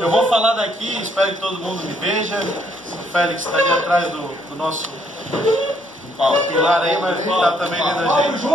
Eu vou falar daqui, espero que todo mundo me veja. O Félix está ali atrás do nosso pilar aí, mas ele está também vendo a gente.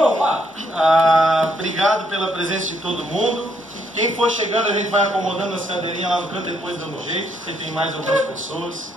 Obrigado pela presença de todo mundo. Quem for chegando, a gente vai acomodando as cadeirinhas lá no canto, depois dando um jeito, se tem mais algumas pessoas.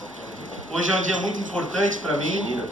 Hoje é um dia muito importante para mim.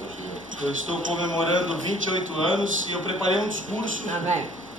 Eu estou comemorando 28 anos e eu preparei um discurso,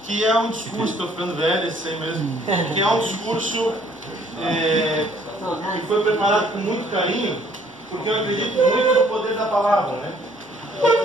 que é um discurso, estou ficando velho, isso aí mesmo, que é um discurso que foi preparado com muito carinho, porque eu acredito muito no poder da palavra, né?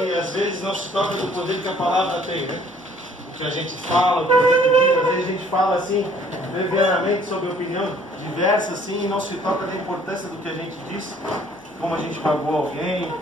E às vezes não se toca do poder que a palavra tem, né? O que a gente fala, o que a gente vive, às vezes a gente fala assim, breviariamente sobre opinião diversa, assim, e não se toca da importância do que a gente diz, como a gente pagou alguém,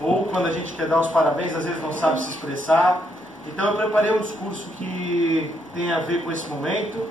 ou quando a gente quer dar os parabéns, às vezes não sabe se expressar. Então eu preparei um discurso que tem a ver com esse momento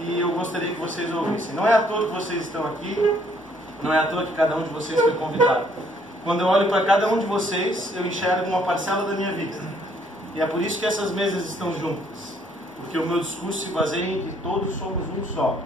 e eu gostaria que vocês ouvissem. Não é à toa que vocês estão aqui, não é à toa que cada um de vocês foi convidado. Quando eu olho para cada um de vocês, eu enxergo uma parcela da minha vida. E é por isso que essas mesas estão juntas, porque o meu discurso se baseia em que todos somos um só.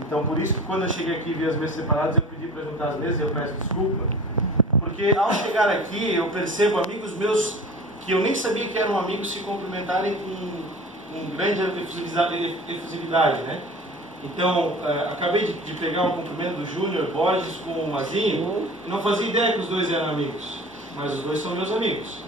Então por isso que quando eu cheguei aqui e vi as mesas separadas, eu pedi para juntar as mesas e eu peço desculpa. Porque ao chegar aqui, eu percebo amigos meus que eu nem sabia que eram amigos se cumprimentarem com grande efusividade, né? Então, acabei de pegar um cumprimento do Júnior Borges com o Mazinho e não fazia ideia que os dois eram amigos, mas os dois são meus amigos.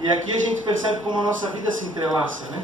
E aqui a gente percebe como a nossa vida se entrelaça, né?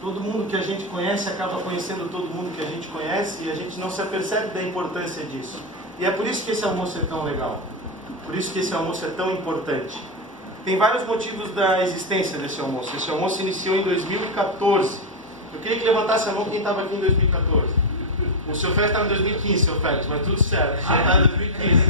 Todo mundo que a gente conhece acaba conhecendo todo mundo que a gente conhece e a gente não se apercebe da importância disso. E é por isso que esse almoço é tão legal. Por isso que esse almoço é tão importante. Tem vários motivos da existência desse almoço. Esse almoço iniciou em 2014. Eu queria que levantasse a mão quem estava aqui em 2014. O seu Félix estava em 2015, seu Félix, mas tudo certo. O senhor está em 2015,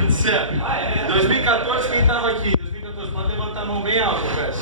tudo certo. Em 2014, quem estava aqui? 2014, pode levantar a mão bem alta, Félix.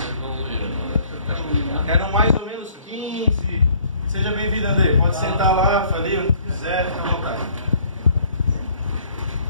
Eram mais ou menos 15. Seja bem-vindo, André. Pode sentar lá, ali, onde quiser, fica à vontade.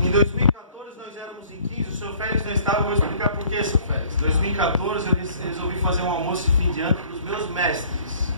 Em 2014 nós éramos em 15, o seu Félix não estava, eu vou explicar por que, seu Félix. Em 2014 eu resolvi fazer um almoço de fim de ano para os meus mestres,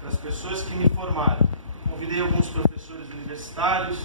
para as pessoas que me formaram. Convidei alguns professores universitários,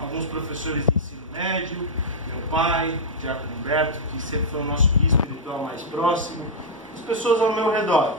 alguns professores de ensino médio, meu pai, Diácono Humberto, que sempre foi o nosso guia espiritual mais próximo, as pessoas ao meu redor.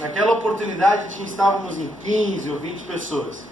Naquela oportunidade estávamos em 15 ou 20 pessoas.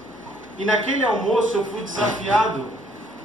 E naquele almoço eu fui desafiado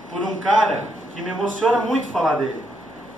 por um cara que me emociona muito falar dele,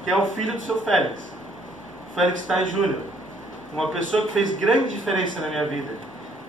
que é o filho do seu Félix, Félix Tais Júnior, uma pessoa que fez grande diferença na minha vida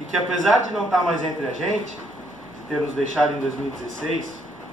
e que, apesar de não estar mais entre a gente, de ter nos deixado em 2016,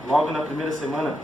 logo na primeira semana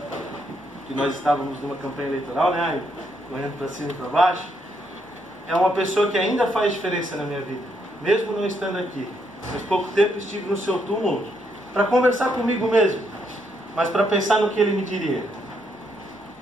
que nós estávamos numa campanha eleitoral, né, correndo para cima e para baixo, é uma pessoa que ainda faz diferença na minha vida, mesmo não estando aqui. Mas pouco tempo estive no seu túmulo para conversar comigo mesmo, mas para pensar no que ele me diria.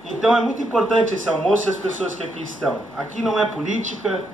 Então é muito importante esse almoço e as pessoas que aqui estão. Aqui não é política,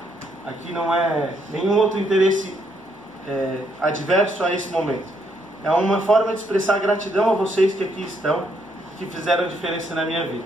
aqui não é nenhum outro interesse adverso a esse momento. É uma forma de expressar gratidão a vocês que aqui estão, que fizeram diferença na minha vida.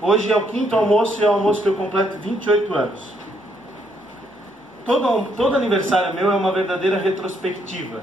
Hoje é o 5º almoço e é o almoço que eu completo 28 anos. Todo aniversário meu é uma verdadeira retrospectiva.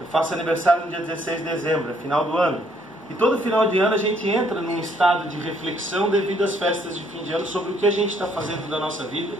Eu faço aniversário no dia 16 de dezembro, é final do ano. E todo final de ano a gente entra num estado de reflexão devido às festas de fim de ano sobre o que a gente está fazendo da nossa vida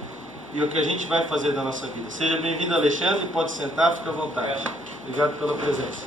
e o que a gente vai fazer da nossa vida. Seja bem-vindo, Alexandre, pode sentar, fica à vontade. Obrigado pela presença.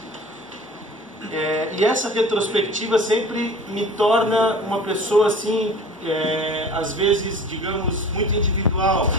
E essa retrospectiva sempre me torna uma pessoa assim, às vezes, digamos, muito individual.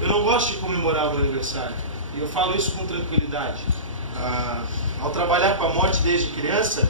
Eu não gosto de comemorar o meu aniversário, e eu falo isso com tranquilidade. Ao trabalhar com a morte desde criança,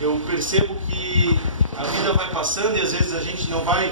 eu percebo que a vida vai passando e às vezes a gente não vai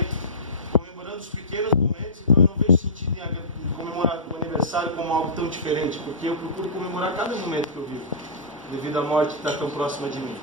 comemorando os pequenos momentos, então eu não vejo sentido em comemorar o aniversário como algo tão diferente, porque eu procuro comemorar cada momento que eu vivo, devido à morte que está tão próxima de mim.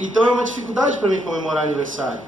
Então é uma dificuldade para mim comemorar aniversário.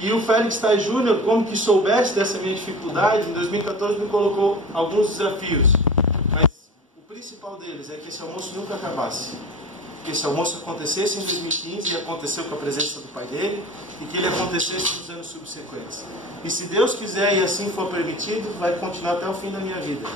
E o Félix Tais Júnior, como que soubesse dessa minha dificuldade, em 2014 me colocou alguns desafios. Mas o principal deles é que esse almoço nunca acabasse. Que esse almoço acontecesse em 2015 e aconteceu com a presença do pai dele, e que ele acontecesse nos anos subsequentes. E se Deus quiser e assim for permitido, vai continuar até o fim da minha vida.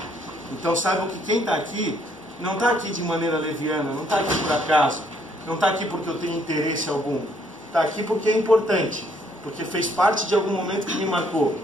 Então saibam que quem está aqui, não está aqui de maneira leviana, não está aqui por acaso. Não está aqui porque eu tenho interesse algum. Está aqui porque é importante. Porque fez parte de algum momento que me marcou.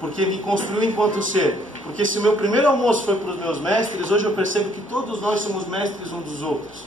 Porque me construiu enquanto ser. Porque se o meu primeiro almoço foi para os meus mestres, hoje eu percebo que todos nós somos mestres uns dos outros.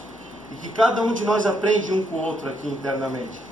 E que cada um de nós aprende um com o outro aqui internamente.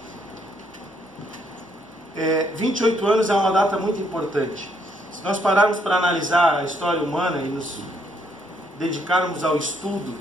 28 anos é uma data muito importante. Se nós pararmos para analisar a história humana e nos dedicarmos ao estudo,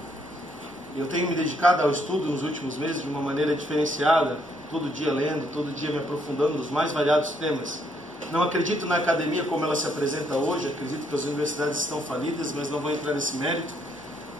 eu tenho me dedicado ao estudo nos últimos meses de uma maneira diferenciada, todo dia lendo, todo dia me aprofundando nos mais variados temas. Não acredito na academia como ela se apresenta hoje, acredito que as universidades estão falidas, mas não vou entrar nesse mérito.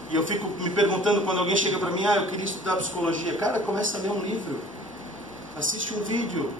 E eu fico me perguntando quando alguém chega para mim, eu queria estudar psicologia. Cara, começa a ler um livro, assiste um vídeo,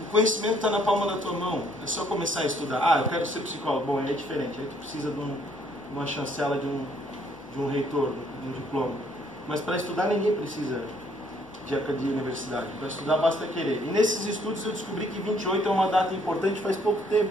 o conhecimento está na palma da tua mão, é só começar a estudar. Eu quero ser psicólogo. Bom, aí é diferente, aí tu precisa de uma chancela de um reitor, de um diploma. Mas para estudar ninguém precisa de universidade, para estudar basta querer. E nesses estudos eu descobri que 28 é uma data importante faz pouco tempo.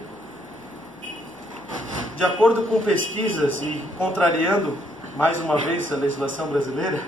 De acordo com pesquisas e contrariando mais uma vez a legislação brasileira,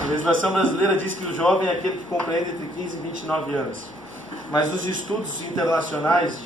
a legislação brasileira diz que o jovem é aquele que compreende entre 15 e 29 anos. Mas os estudos internacionais,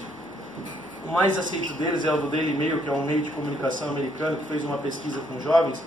o mais aceito deles é o do Daily Mail, que é um meio de comunicação americano que fez uma pesquisa com jovens,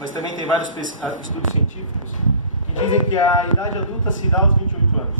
mas também tem vários estudos científicos que dizem que a idade adulta se dá aos 28 anos.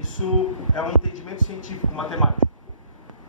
Isso é um entendimento científico, matemático.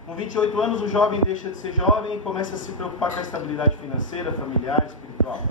Com 28 anos, o jovem deixa de ser jovem e começa a se preocupar com a estabilidade financeira, familiar, espiritual.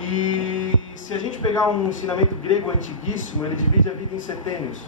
E se a gente pegar um ensinamento grego antiguíssimo, ele divide a vida em setênios,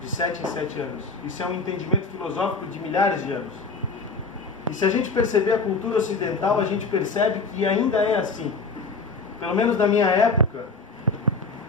de 7 em 7 anos. Isso é um entendimento filosófico de milhares de anos. E se a gente perceber a cultura ocidental, a gente percebe que ainda é assim. Pelo menos na minha época,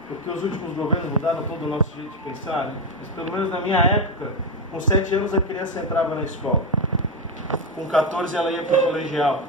porque os últimos governos mudaram todo o nosso jeito de pensar, né? Mas pelo menos na minha época, com 7 anos a criança entrava na escola. Com 14 ela ia para o colegial.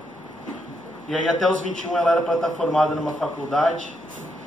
E aí até os 21 ela era para estar formada numa faculdade.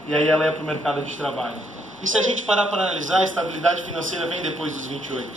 E aí ela ia para o mercado de trabalho. E se a gente parar para analisar, a estabilidade financeira vem depois dos 28.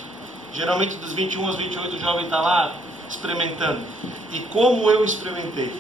Geralmente dos 21 aos 28 o jovem está lá experimentando. E como eu experimentei,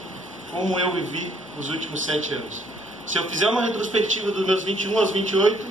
como eu vivi nos últimos 7 anos. Se eu fizer uma retrospectiva dos meus 21 aos 28,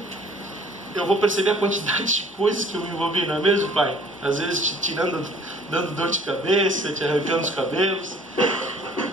eu vou perceber a quantidade de coisas que eu me envolvi, não é mesmo, pai? Às vezes te dando dor de cabeça, te arrancando os cabelos.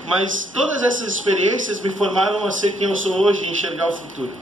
Mas todas essas experiências me formaram a ser quem eu sou hoje e enxergar o futuro.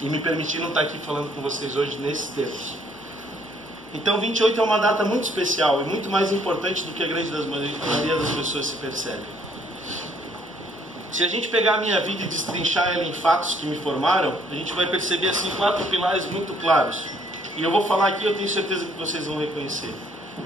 E me permitiram estar aqui falando com vocês hoje nesses termos. Então 28 é uma data muito especial e muito mais importante do que a grande maioria das pessoas se percebe. Se a gente pegar a minha vida e destrinchar ela em fatos que me formaram, a gente vai perceber assim 4 pilares muito claros. E eu vou falar aqui, eu tenho certeza que vocês vão reconhecer.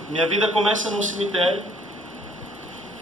Minha vida começa num cemitério.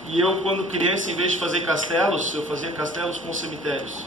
E eu, quando criança, em vez de fazer castelos, eu fazia castelos com cemitérios,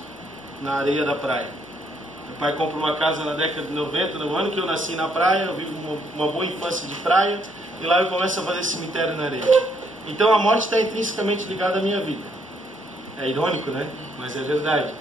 na areia da praia. Meu pai compra uma casa na década de 90, no ano que eu nasci na praia, eu vivo uma boa infância de praia, e lá eu começo a fazer cemitério na areia. Então a morte está intrinsecamente ligada à minha vida. É irônico, né? Mas é verdade.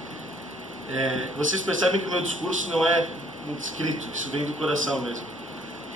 Vocês percebem que o meu discurso não é muito escrito, isso vem do coração mesmo.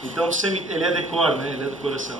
Então ele é decor, né? Ele é do coração.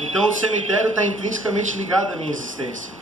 Então o cemitério está intrinsecamente ligado à minha existência.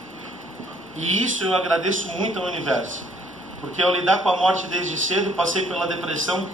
E isso eu agradeço muito ao universo. Porque ao lidar com a morte desde cedo, passei pela depressão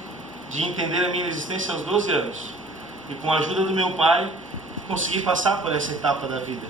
de entender a minha existência aos 12 anos. E com a ajuda do meu pai, consegui passar por essa etapa da vida.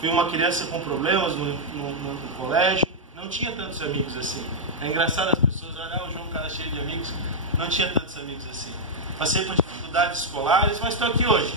Fui uma criança com problemas no colégio, não tinha tantos amigos assim. É engraçado as pessoas olhar o João, um cara cheio de amigos, não tinha tantos amigos assim. Passei por dificuldades escolares, mas estou aqui hoje.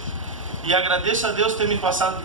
E agradeço a Deus ter me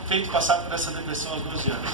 feito passar por essa depressão aos 12 anos.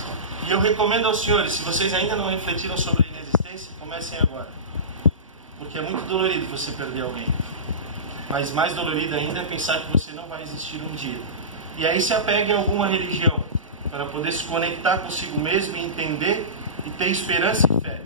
E eu recomendo aos senhores, se vocês ainda não refletiram sobre a inexistência, comecem agora. Porque é muito dolorido você perder alguém. Mas mais dolorido ainda é pensar que você não vai existir um dia. E aí se apegue a alguma religião, para poder se conectar consigo mesmo e entender e ter esperança e fé.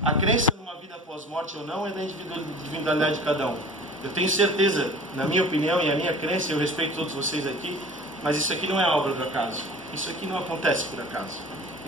A crença numa vida pós-morte ou não é da individualidade de cada um. Eu tenho certeza, na minha opinião e a minha crença, eu respeito todos vocês aqui, mas isso aqui não é obra do acaso. Isso aqui não acontece por acaso.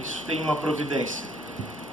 Isso tem uma providência.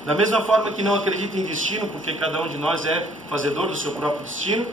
Da mesma forma que não acredito em destino, porque cada um de nós é fazedor do seu próprio destino,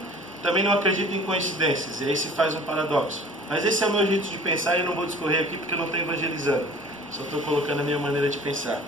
também não acredito em coincidências, e aí se faz um paradoxo. Mas esse é o meu jeito de pensar e eu não vou discorrer aqui porque eu não estou evangelizando. Só estou colocando a minha maneira de pensar.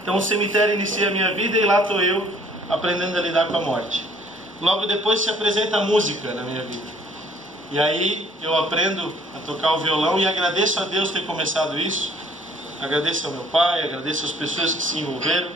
Então o cemitério inicia a minha vida e lá estou eu, aprendendo a lidar com a morte. Logo depois se apresenta a música na minha vida. E aí eu aprendo a tocar o violão e agradeço a Deus ter começado isso. Agradeço ao meu pai, agradeço às pessoas que se envolveram.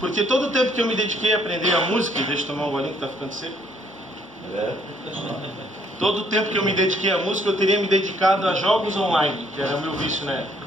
Porque todo o tempo que eu me dediquei a aprender a música, deixa eu tomar um golinho que está ficando seco. Todo o tempo que eu me dediquei à música, eu teria me dedicado a jogos online, que era o meu vício na época.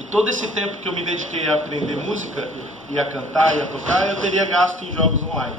E todo esse tempo que eu me dediquei a aprender música, e a cantar e a tocar, eu teria gasto em jogos online.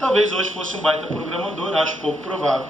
Talvez hoje fosse um baita programador, acho pouco provável.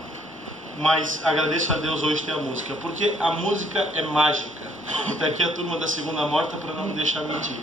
Mas agradeço a Deus hoje ter a música, porque a música é mágica. E está aqui a turma da Segunda Morta para não me deixar mentir.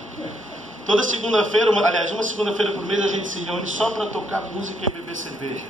Toda segunda-feira, aliás, uma segunda-feira por mês a gente se reúne só para tocar música e beber cerveja.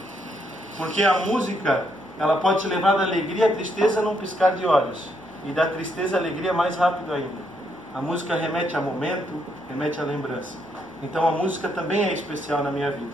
Porque a música, ela pode te levar da alegria à tristeza num piscar de olhos. E da tristeza à alegria mais rápido ainda. A música remete a momento, remete a lembrança. Então a música também é especial na minha vida.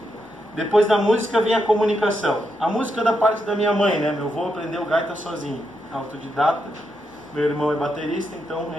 Depois da música vem a comunicação. A música da parte da minha mãe, né? Meu avô aprendeu gaita sozinho, autodidata. Meu irmão é baterista, então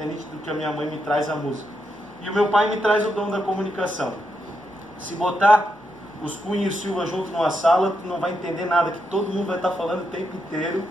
é nítido que a minha mãe me traz a música. E o meu pai me traz o dom da comunicação. Se botar os Cunha e o Silva junto numa sala, tu não vai entender nada, que todo mundo vai estar falando o tempo inteiro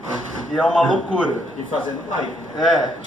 e é uma loucura. E fazendo live. É.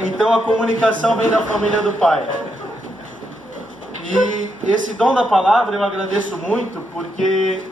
Então a comunicação vem da família do pai. E esse dom da palavra eu agradeço muito, porque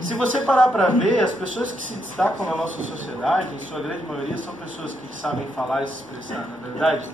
se você parar para ver, as pessoas que se destacam na nossa sociedade, em sua grande maioria, são pessoas que sabem falar e se expressar, na verdade.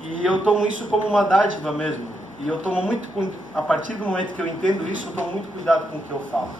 E eu tomo isso como uma dádiva mesmo. E eu tomo muito, a partir do momento que eu entendo isso, eu tomo muito cuidado com o que eu falo.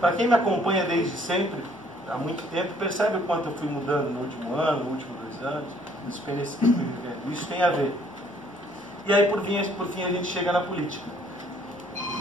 Para quem me acompanha desde sempre, há muito tempo, percebe o quanto eu fui mudando no último ano, no último 2 anos, nas experiências que eu fui vivendo. Isso tem a ver. E aí, por fim, a gente chega na política.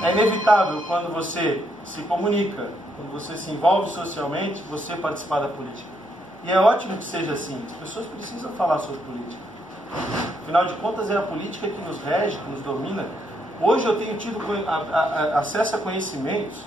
É inevitável, quando você se comunica, quando você se envolve socialmente, você participar da política. E é ótimo que seja assim. As pessoas precisam falar sobre política. Afinal de contas, é a política que nos rege, que nos domina. Hoje eu tenho tido acesso a conhecimentos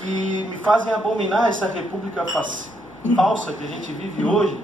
que me fazem abominar essa república falsa que a gente vive hoje,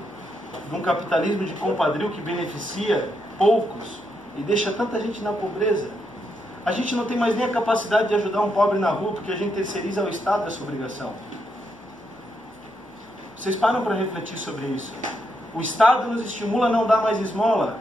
de um capitalismo de compadrio que beneficia poucos e deixa tanta gente na pobreza. A gente não tem mais nem a capacidade de ajudar um pobre na rua, porque a gente terceiriza ao Estado essa obrigação. Vocês param para refletir sobre isso. O Estado nos estimula a não dar mais esmola.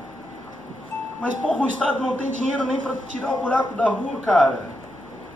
Mas, porra, o Estado não tem dinheiro nem para tirar o buraco da rua, cara.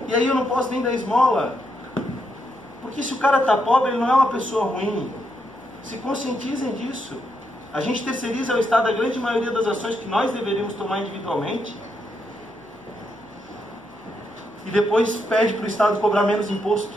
E aí eu não posso nem dar esmola. Porque se o cara está pobre, ele não é uma pessoa ruim. Se conscientizem disso. A gente terceiriza ao Estado a grande maioria das ações que nós deveríamos tomar individualmente. E depois pede para o Estado cobrar menos imposto.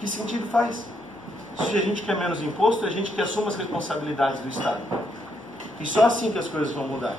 Que sentido faz? Se a gente quer menos imposto, a gente que assuma as responsabilidades do Estado. E só assim que as coisas vão mudar.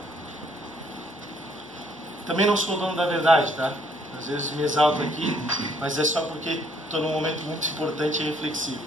Também não sou dono da verdade, tá? Às vezes me exalto aqui, mas é só porque estou num momento muito importante e reflexivo.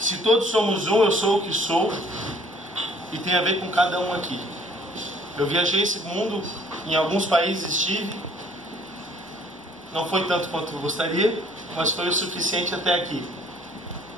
Se todos somos um, eu sou o que sou, e tem a ver com cada um aqui. Eu viajei esse mundo, em alguns países estive, não foi tanto quanto eu gostaria, mas foi o suficiente até aqui.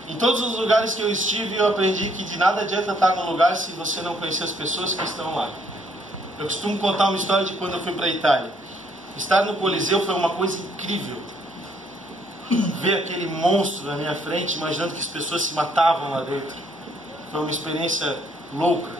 Em todos os lugares que eu estive, eu aprendi que de nada adianta estar no lugar se você não conhecer as pessoas que estão lá. Eu costumo contar uma história de quando eu fui para a Itália. Estar no Coliseu foi uma coisa incrível. Ver aquele monstro na minha frente, imaginando que as pessoas se matavam lá dentro. Foi uma experiência louca.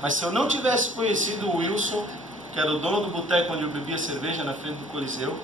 Mas se eu não tivesse conhecido o Wilson, que era o dono do boteco onde eu bebia cerveja na frente do Coliseu,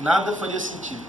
nada faria sentido.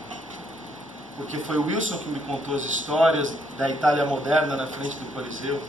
Porque foi o Wilson que me contou as histórias da Itália moderna na frente do Coliseu.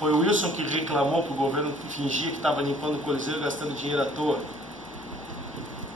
Foi o Wilson que reclamou que o governo fingia que estava limpando o Coliseu e gastando dinheiro à toa.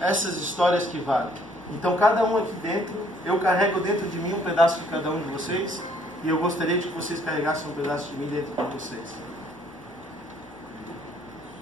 Essas histórias que valem. Então cada um aqui dentro, eu carrego dentro de mim um pedaço de cada um de vocês, e eu gostaria de que vocês carregassem um pedaço de mim dentro de vocês.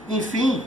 Enfim,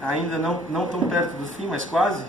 ainda não tão perto do fim, mas quase,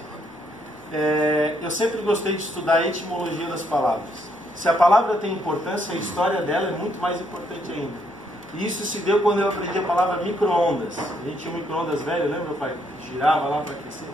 eu sempre gostei de estudar a etimologia das palavras. Se a palavra tem importância, a história dela é muito mais importante ainda. E isso se deu quando eu aprendi a palavra micro-ondas. A gente tinha um micro-ondas velho, lembra, meu pai? Girava lá para aquecer.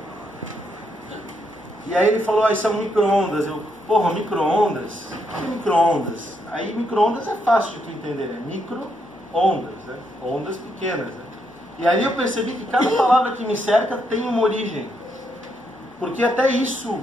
E aí ele falou, isso é um micro-ondas. Eu, porra, micro-ondas? O que é micro-ondas? Aí micro-ondas é fácil de tu entender, né? Micro-ondas, né? Ondas pequenas, né? E aí eu percebi que cada palavra que me cerca tem uma origem. Porque até isso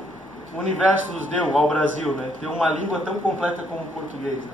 o universo nos deu ao Brasil, né? Ter uma língua tão completa como o português. Né?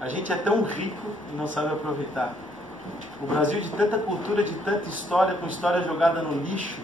A gente é tão rico e não sabe aproveitar. O Brasil de tanta cultura, de tanta história, com história jogada no lixo.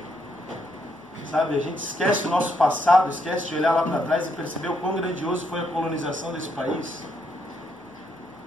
Sabe? A gente esquece o nosso passado, esquece de olhar lá para trás e perceber o quão grandioso foi a colonização desse país.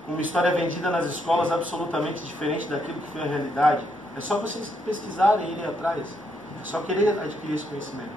Uma história vendida nas escolas absolutamente diferente daquilo que foi a realidade. É só vocês pesquisarem e irem atrás. É só querer adquirir esse conhecimento.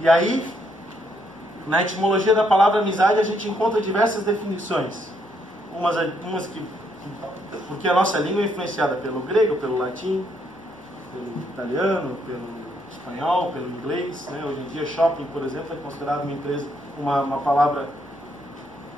E aí, na etimologia da palavra amizade, a gente encontra diversas definições. Umas que... Porque a nossa língua é influenciada pelo grego, pelo latim, pelo italiano, pelo espanhol, pelo inglês. Né? Hoje em dia, shopping, por exemplo, é considerado uma palavra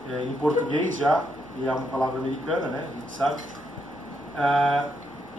em português já, e é uma palavra americana, né? A gente sabe.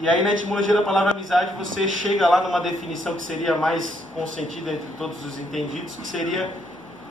E aí, na etimologia da palavra amizade, você chega lá numa definição que seria mais consentida entre todos os entendidos, que seria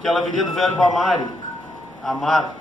que ela viria do verbo amare, amar.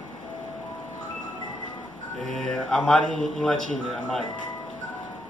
Amar em latim, né? Amar.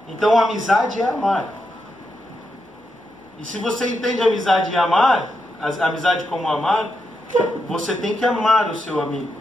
Então, amizade é amar. E se você entende amizade e amar, amizade como amar, você tem que amar o seu amigo.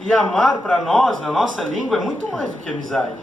E amar para nós, na nossa língua, é muito mais do que amizade,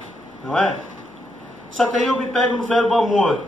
não é? Só que aí eu me pego no verbo amor.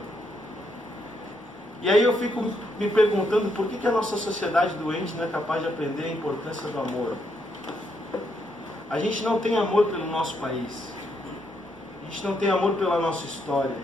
E aí eu fico me perguntando por que a nossa sociedade doente não é capaz de aprender a importância do amor. A gente não tem amor pelo nosso país. A gente não tem amor pela nossa história.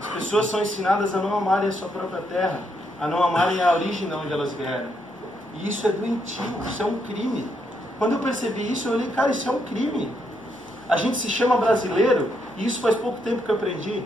As pessoas são ensinadas a não amarem a sua própria terra, a não amarem a origem de onde elas vieram. E isso é doentio, isso é um crime. Quando eu percebi isso, eu olhei, cara, isso é um crime. A gente se chama brasileiro, e isso faz pouco tempo que eu aprendi.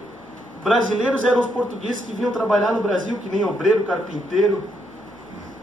Brasileiros eram os portugueses que vinham trabalhar no Brasil, que nem obreiro, carpinteiro.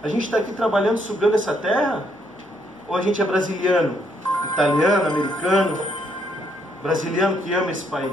A gente está aqui trabalhando, sugando essa terra? Ou a gente é brasiliano, italiano, americano, brasiliano que ama esse país?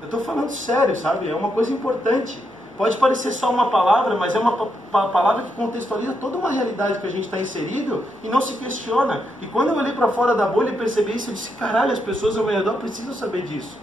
Eu estou falando sério, sabe? É uma coisa importante. Pode parecer só uma palavra, mas é uma palavra que contextualiza toda uma realidade que a gente está inserido e não se questiona. E quando eu olhei para fora da bolha e percebi isso, eu disse, caralho, as pessoas ao meu redor precisam saber disso.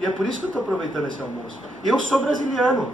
E é por isso que eu estou aproveitando esse almoço. Eu sou brasiliano.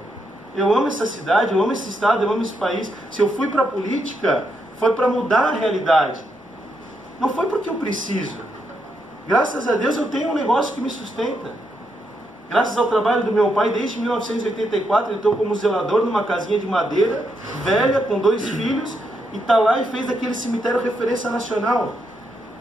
Eu amo essa cidade, eu amo esse estado, eu amo esse país. Se eu fui para a política, foi para mudar a realidade. Não foi porque eu preciso. Graças a Deus eu tenho um negócio que me sustenta. Graças ao trabalho do meu pai, desde 1984, ele estou como zelador numa casinha de madeira, velha, com 2 filhos, e está lá e fez daquele cemitério referência nacional.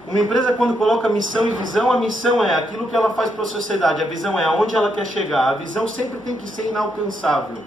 Uma empresa, quando coloca missão e visão, a missão é aquilo que ela faz para a sociedade, a visão é aonde ela quer chegar. A visão sempre tem que ser inalcançável,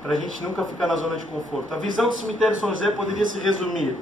para a gente nunca ficar na zona de conforto. A visão do cemitério São José poderia se resumir: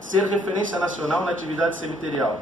ser referência nacional na atividade cemiterial.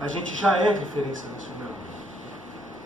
A gente já é referência nacional.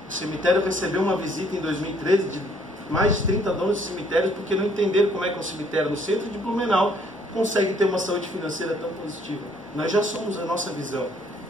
O cemitério recebeu uma visita em 2013 de mais de 30 donos de cemitérios porque não entenderam como é que um cemitério no centro de Blumenau consegue ter uma saúde financeira tão positiva. Nós já somos a nossa visão.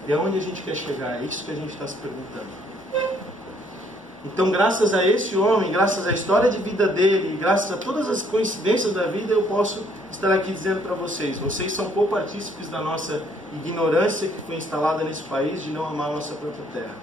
E aonde a gente quer chegar? É isso que a gente está se perguntando. Então, graças a esse homem, graças à história de vida dele, graças a todas as coincidências da vida, eu posso estar aqui dizendo para vocês: vocês são co-partícipes da nossa ignorância que foi instalada nesse país de não amar a nossa própria terra.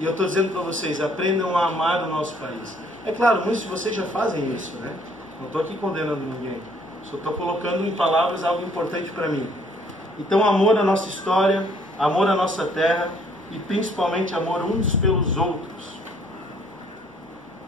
E eu estou dizendo para vocês, aprendam a amar o nosso país. É claro, muitos de vocês já fazem isso, né? Não estou aqui condenando ninguém. Só estou colocando em palavras algo importante para mim. Então, amor à nossa história, amor à nossa terra e principalmente amor uns pelos outros.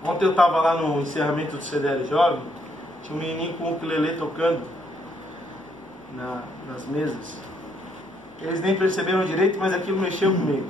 Ontem eu estava lá no encerramento do CDL Jovem, tinha um menininho com o ukulele tocando nas mesas. Eles nem perceberam direito, mas aquilo mexeu comigo.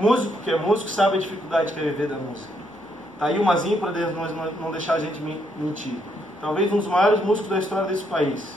Músico que é músico sabe a dificuldade que é viver da música. Tá aí umazinha para não deixar a gente mentir. Talvez um dos maiores músicos da história desse país.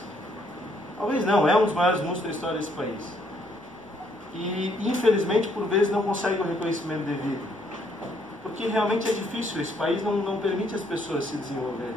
Talvez não, é um dos maiores músicos da história desse país. E infelizmente por vezes não consegue o reconhecimento devido. Porque realmente é difícil, esse país não permite as pessoas se desenvolverem.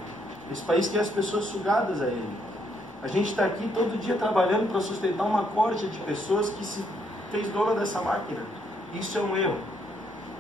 Esse país quer as pessoas sugadas a ele. A gente está aqui todo dia trabalhando para sustentar uma corte de pessoas que se fez dona dessa máquina. Isso é um erro.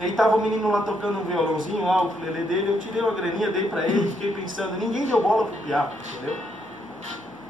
Aí estava o menino lá tocando um violãozinho lá, o ukulele dele, eu tirei uma graninha, dei para ele, fiquei pensando, ninguém deu bola pro piá, entendeu?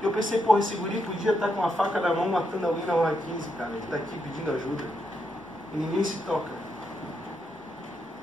Eu pensei, pô, esse guri podia estar com uma faca na mão matando alguém na hora 15, cara, ele está aqui pedindo ajuda. E ninguém se toca.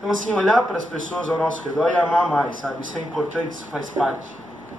Então, assim, olhar para as pessoas ao nosso redor e amar mais, sabe? Isso é importante, isso faz parte.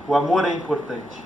O amor é importante.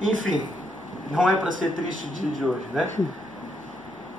Enfim, não é para ser triste o dia de hoje, né?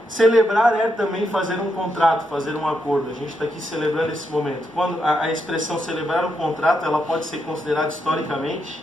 Celebrar é também fazer um contrato, fazer um acordo. A gente está aqui celebrando esse momento. Quando a expressão celebrar um contrato, ela pode ser considerada historicamente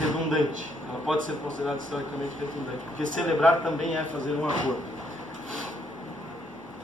redundante. Ela pode ser considerada historicamente redundante, porque celebrar também é fazer um acordo.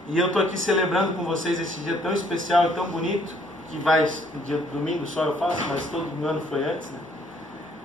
E eu estou aqui celebrando com vocês esse dia tão especial e tão bonito, que vai, dia domingo só eu faço, mas todo ano foi antes, né?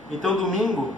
Então domingo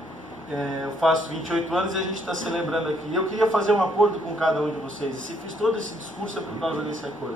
eu faço 28 anos e a gente está celebrando aqui. E eu queria fazer um acordo com cada um de vocês. E se fiz todo esse discurso é por causa desse acordo.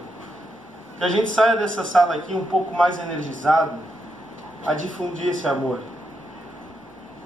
Que a gente saia dessa sala aqui um pouco mais energizado a difundir esse amor.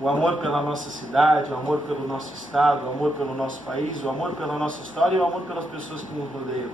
O amor pela nossa cidade, o amor pelo nosso estado, o amor pelo nosso país, o amor pela nossa história e o amor pelas pessoas que nos rodeiam.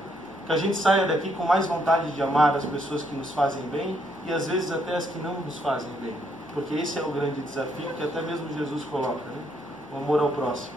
Que a gente saia daqui com mais vontade de amar as pessoas que nos fazem bem e às vezes até as que não nos fazem bem. Porque esse é o grande desafio que até mesmo Jesus coloca, né? O amor ao próximo.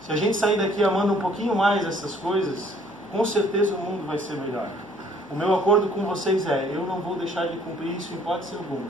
Se a gente sair daqui amando um pouquinho mais essas coisas, com certeza o mundo vai ser melhor. O meu acordo com vocês é, eu não vou deixar de cumprir isso em hipótese alguma.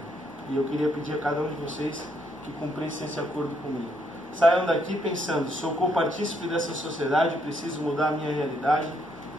E eu queria pedir a cada um de vocês que cumprissem esse acordo comigo. Saiam daqui pensando, se eu co-partícipe dessa sociedade, preciso mudar a minha realidade.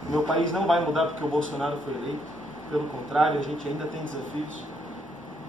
O meu país não vai mudar porque o Bolsonaro foi eleito. Pelo contrário, a gente ainda tem desafios.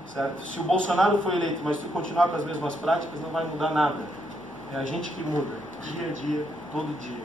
Certo? Se o Bolsonaro foi eleito, mas se continuar com as mesmas práticas, não vai mudar nada. É a gente que muda, dia a dia, todo dia.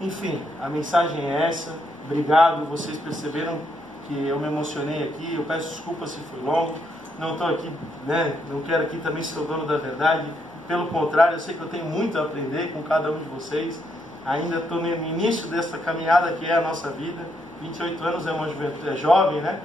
Enfim, a mensagem é essa. Obrigado, vocês perceberam que eu me emocionei aqui. Eu peço desculpa se foi longo. Não estou aqui, né? Não quero aqui também ser o dono da verdade. Pelo contrário, eu sei que eu tenho muito a aprender com cada um de vocês. Ainda estou no início dessa caminhada que é a nossa vida. 28 anos é uma juventude, é jovem, né?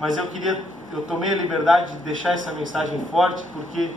Mas eu tomei a liberdade de deixar essa mensagem forte porque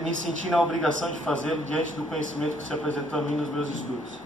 me senti na obrigação de fazê-lo diante do conhecimento que se apresentou a mim nos meus estudos.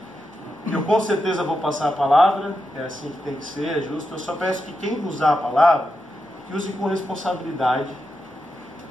Eu com certeza vou passar a palavra, é assim que tem que ser, é justo. Eu só peço que quem usar a palavra, que use com responsabilidade,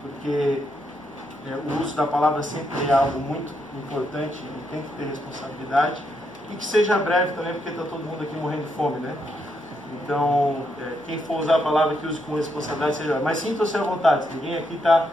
porque o uso da palavra sempre é algo muito importante e tem que ter responsabilidade. E que seja breve também, porque está todo mundo aqui morrendo de fome, né? Então, quem for usar a palavra que use com responsabilidade, seja. Mas sinta-se à vontade, ninguém aqui está.